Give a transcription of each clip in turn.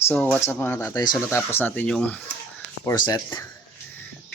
So what's up mga tatay, so natapos natin yung 4 set,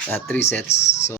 3 sets. So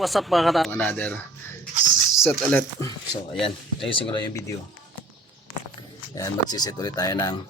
what's up mga tatay, another set ulit. So ayan, ayusin ko lang yung video. Ayan, magsiset ulit tayo ng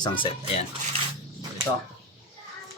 isang set. Ayan, ito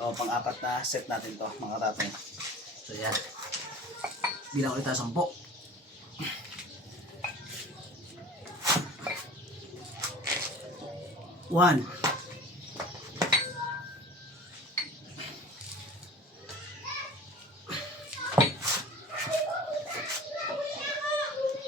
pang-apat na set natin to mga tatay. So ayan, bilang ulit tayo 10. 1,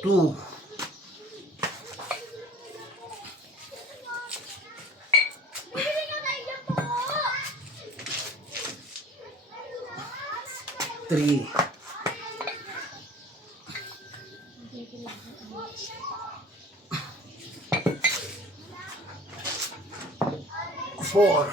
2, 3, 4,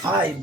5,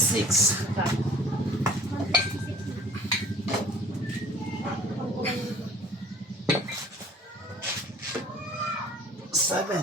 6, 7,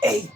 8,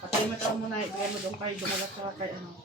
Patay mo daw muna, ibigay mo doon kayo, dumulat ka kay ano.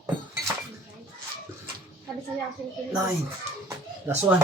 9, last one.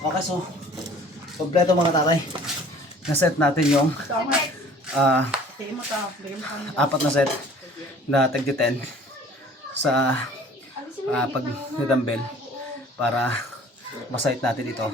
Okay, so kompleto mga tatay. Na-set natin yung Patay mo daw, bigay mo kami. 4 na set na tagdi 10 sa pag dumbbell para masite natin ito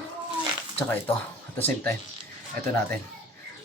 tsaka ito at the same time ito natin.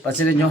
Pansinin nyo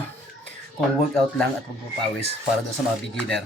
kung workout lang at magpapawis para doon sa mga beginner,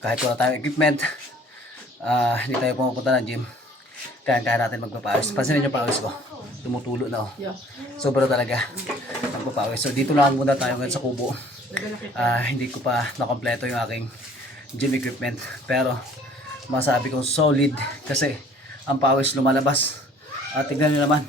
kahit wala tayong equipment, hindi tayo pumupunta ng gym, kaya natin magpapawis. Pansinin nyo pawis ko, tumutulo na sobra talaga magpapawis. So dito lang muna tayo ngayon sa kubo. Hindi ko pa nakompleto yung aking gym equipment, pero masabi ko solid kasi ang pawis lumalabas. Tignan nyo naman,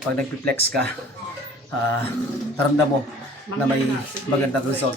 pag nagpi-flex ka, taramdam mo na may magandang result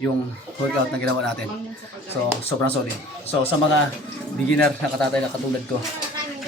yung workout na ginawa natin. So sobrang solid. So sa mga beginner na katatay na katulad ko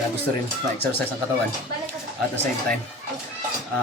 na gusto rin ma-exercise ang katawan at the same time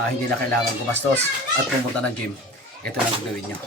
hindi na kailangan gumastos at pumunta ng gym, ito lang gawin nyo.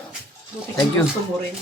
Thank you. Gusto mo rin.